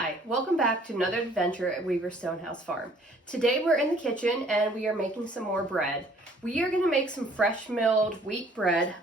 Hi, welcome back to another adventure at Weaver Stonehouse Farm. Today we're in the kitchen and we are making some more bread. We are going to make some fresh milled wheat bread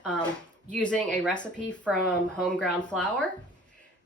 using a recipe from home ground flour.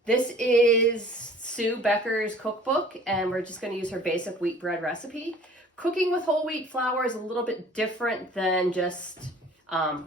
This is Sue Becker's cookbook and we're just going to use her basic wheat bread recipe. Cooking with whole wheat flour is a little bit different than just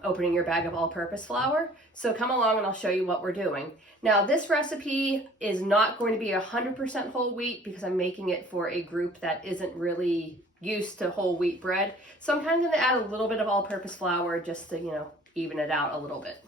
opening your bag of all-purpose flour. So come along and I'll show you what we're doing. Now this recipe is not going to be 100% whole wheat because I'm making it for a group that isn't really used to whole wheat bread. So I'm kind of going to add a little bit of all-purpose flour just to, even it out a little bit.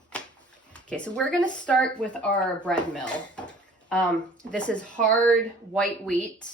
Okay, so we're going to start with our bread mill. This is hard white wheat.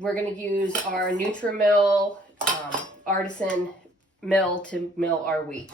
We're going to use our Nutrimill artisan mill to mill our wheat.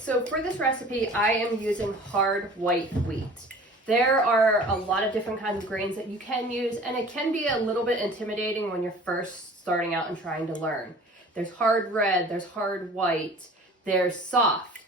So for this recipe, I am using hard white wheat. There are a lot of different kinds of grains that you can use, and it can be a little bit intimidating when you're first starting out and trying to learn. There's hard red, there's hard white, there's soft.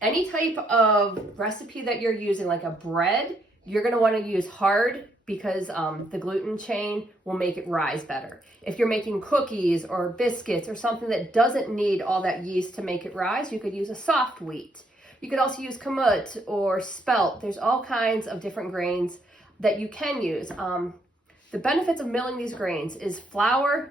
Any type of recipe that you're using, like a bread, you're going to want to use hard because the gluten chain will make it rise better. If you're making cookies or biscuits or something that doesn't need all that yeast to make it rise, you could use a soft wheat. You could also use kamut or spelt. There's all kinds of different grains that you can use. The benefits of milling these grains is flour,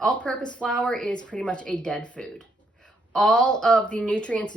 all-purpose flour is pretty much a dead food. All of the nutrients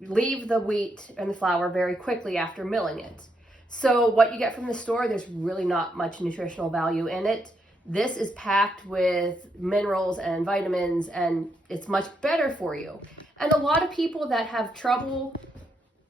leave the wheat and the flour very quickly after milling it. So what you get from the store, there's really not much nutritional value in it. This is packed with minerals and vitamins, and it's much better for you. And a lot of people that have trouble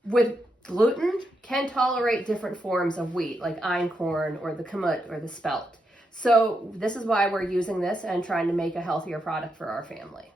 with gluten can tolerate different forms of wheat, like einkorn or the kamut or the spelt. So this is why we're using this and trying to make a healthier product for our family.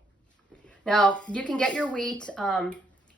Now, you can get your wheat. A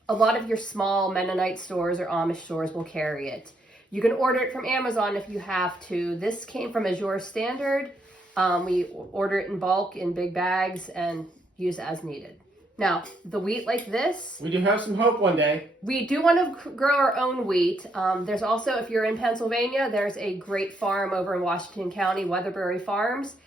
lot of your small Mennonite stores or Amish stores will carry it. You can order it from Amazon if you have to. This came from Azure Standard. We order it in bulk in big bags and use as needed. Now, the wheat like this. We do have some hope one day. We do want to grow our own wheat. There's also, if you're in Pennsylvania, there's a great farm over in Washington County, Weatherbury Farms,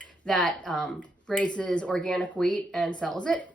that raises organic wheat and sells it.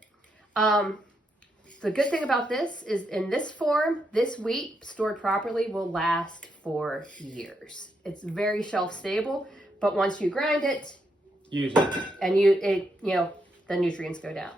The good thing about this is in this form, this wheat stored properly will last for years. It's very shelf stable, but once you grind it, use it. And the nutrients go down.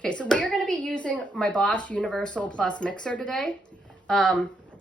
Okay, so we are going to be using my Bosch Universal Plus mixer today.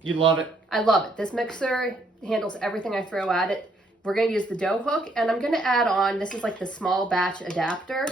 You love it. I love it. This mixer handles everything I throw at it. We're going to use the dough hook, and I'm going to add on, this is like the small batch adapter,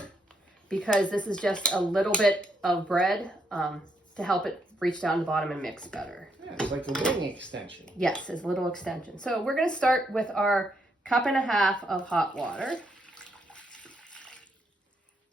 because this is just a little bit of bread to help it reach down the bottom and mix better. Yeah, it's like a wing extension. Yes, it's a little extension. So we're going to start with our 1.5 cups of hot water.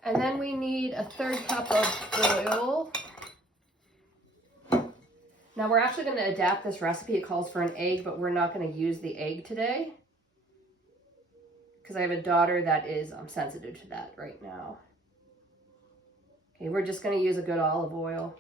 And then we need a 1/3 cup of oil. Now we're actually going to adapt this recipe. It calls for an egg, but we're not going to use the egg today because I have a daughter that is sensitive to that right now. Okay, we're just going to use a good olive oil.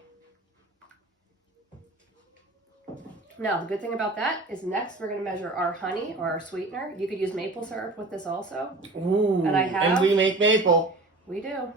Now, the good thing about that is next we're going to measure our honey or our sweetener. You could use maple syrup with this also. Ooh, and I have. And we make maple. We do.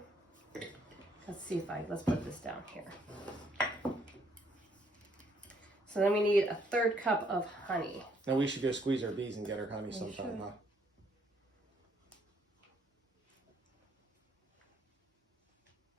Let's put this down here. So then we need a 1/3 cup of honey. Now we should go squeeze our bees and get our honey sometime, huh?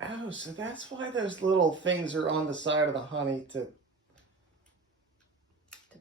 Oh, so that's why those little things are on the side of the honey to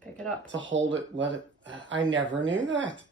pick it up. To hold it, let it. I never knew that.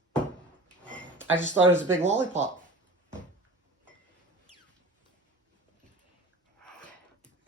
I just thought it was a big lollipop.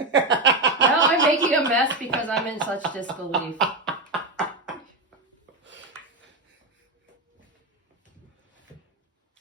Now I'm making a mess because I'm in such disbelief.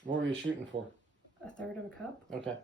What were you shooting for? 1/3 of a cup. Okay.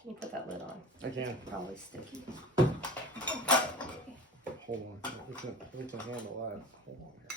Can you put that lid on? I can. Probably sticky. Hold on. We can handle that. Hold on here.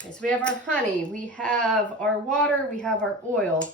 Okay, so we have our honey, we have our water, we have our oil.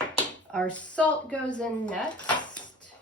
Our salt goes in next.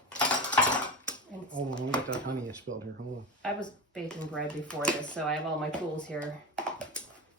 And Hold on, let me get that honey you spilled here. Hold on. I was baking bread before this, so I have all my tools here.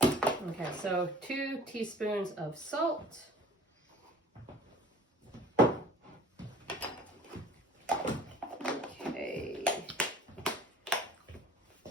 Okay, so 2 teaspoons of salt.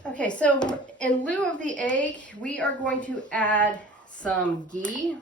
Okay, so in lieu of the egg, we are going to add some ghee.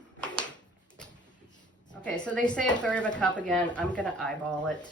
Okay, so they say 1/3 of a cup again. I'm gonna eyeball it.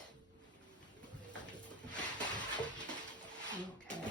Okay.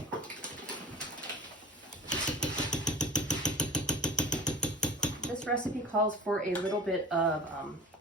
This recipe calls for a little bit of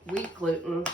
wheat gluten.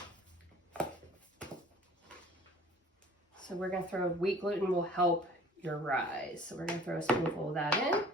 So we're gonna throw wheat gluten will help your rise. So we're going to throw a spoonful of that in.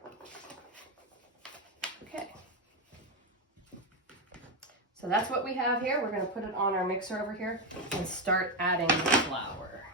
Okay. So that's what we have here. We're going to put it on our mixer over here and start adding the flour.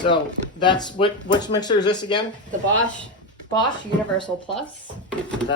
So that's which mixer is this again? The Bosch Universal Plus. Okay. So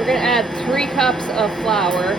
we're going to add 3 cups of flour.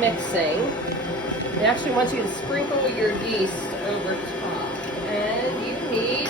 Mixing, it actually wants you to sprinkle your yeast over top, and you need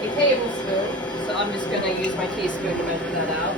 a tablespoon. So I'm just going to use my teaspoon to measure that out.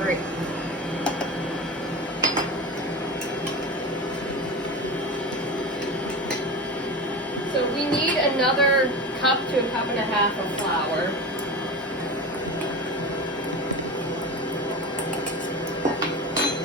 Great. So we need another cup to a cup and a half of flour.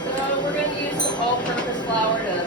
So we're going to use some all-purpose flour to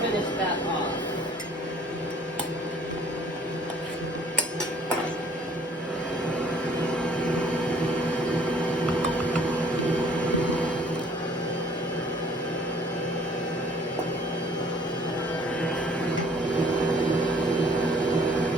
finish that off.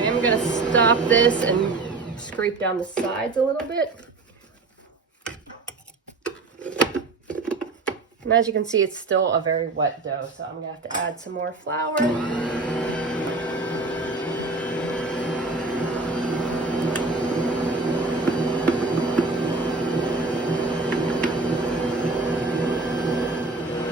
I'm going to stop this and scrape down the sides a little bit. And as you can see, it's still a very wet dough, so I'm going to have to add some more flour.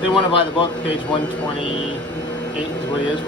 They want to buy the book, page 128 is what it is.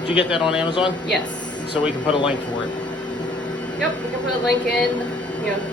Did you get that on Amazon? Yes. So we can put a link for it. Yep, we can put a link in,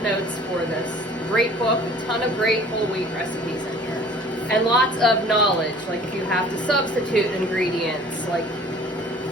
notes for this. Great book, a ton of great whole wheat recipes in here. And lots of knowledge, like if you have to substitute ingredients, like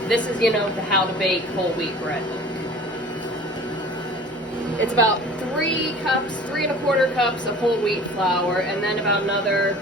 this is, the how to bake whole wheat bread book. It's about 3 1/4 cups of whole wheat flour, and then about another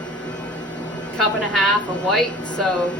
1.5 cups of white, so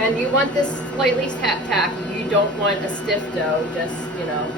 And you want this slightly tacky. You don't want a stiff dough, just, you know,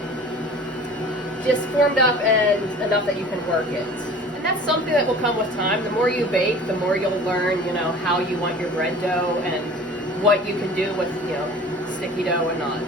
just formed up and enough that you can work it. And that's something that will come with time. The more you bake, the more you'll learn, you know, how you want your bread dough and what you can do with, you know, sticky dough and not.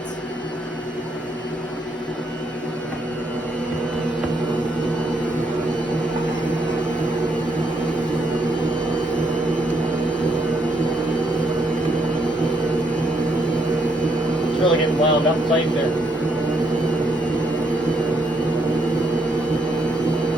It's really getting wound up tight there.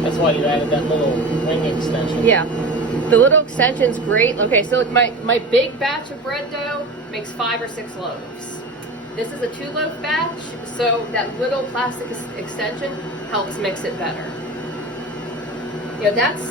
That's why you added that little wing extension. Yeah, the little extension's great. Okay, so my big batch of bread dough makes 5 or 6 loaves. This is a 2-loaf batch, so that little plastic extension helps mix it better. You know, that's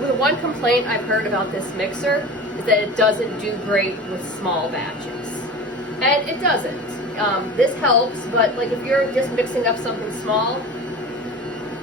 the one complaint I've heard about this mixer, is that it doesn't do great with small batches. And it doesn't. This helps, but like if you're just mixing up something small,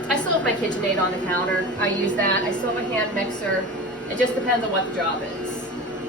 I still have my KitchenAid on the counter. I use that. I still have a hand mixer. It just depends on what the job is.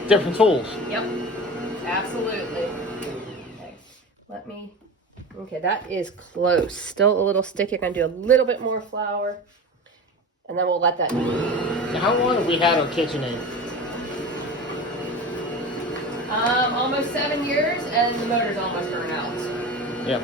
Different tools. Yep, absolutely. Okay, okay, that is close. Still a little sticky. I'm gonna do a little bit more flour, and then we'll let that. So how long have we had our KitchenAid? Almost 7 years, and the motor's almost burned out. Yep.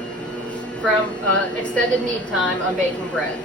From extended knead time on baking bread.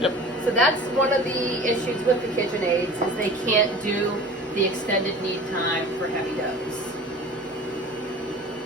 Yep. So that's one of the issues with the KitchenAids, is they can't do the extended knead time for heavy doughs.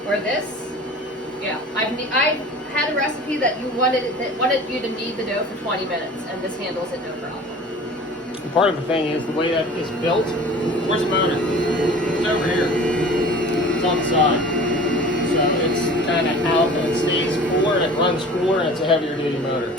Or this, yeah, I had a recipe that wanted you to knead the dough for 20 minutes, and this handles it no problem. And part of the thing is the way that is built. Where's the motor? It's over here. It's on the side. So it's kind of out and it stays cooler and it runs cooler and it's a heavier duty motor.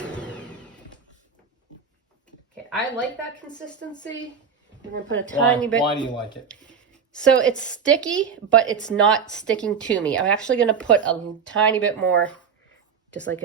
Okay, I like that consistency. We're gonna put a tiny bit. Why do you like it? So it's sticky, but it's not sticking to me. I'm actually gonna put a tiny bit more, just like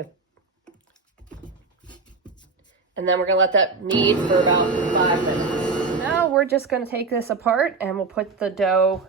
and then we're gonna let that knead for about 5 minutes. Now we're just gonna take this apart and we'll put the dough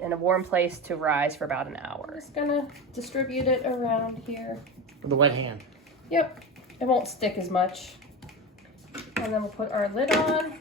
in a warm place to rise for about an hour. I'm just gonna distribute it around here. With a wet hand. Yep, it won't stick as much. And then we'll put our lid on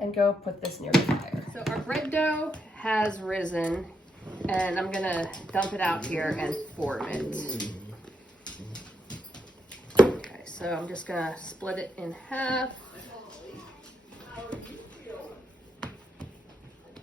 and go put this near the fire. So our bread dough has risen, and I'm gonna dump it out here and form it. Okay, so I'm just gonna split it in half.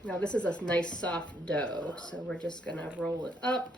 Now this is a nice soft dough, so we're just gonna roll it up,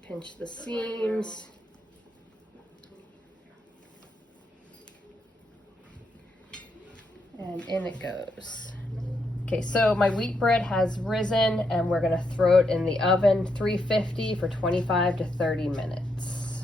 pinch the seams. And in it goes. Okay, so my wheat bread has risen, and we're gonna throw it in the oven, 350 for 25 to 30 minutes.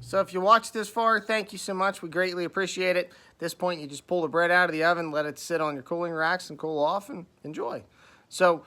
So if you watched this far, thank you so much. We greatly appreciate it. At this point, you just pull the bread out of the oven, let it sit on your cooling racks and cool off, and enjoy. So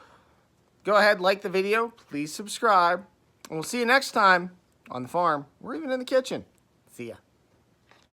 go ahead, like the video, please subscribe, and we'll see you next time on the farm or even in the kitchen. See ya.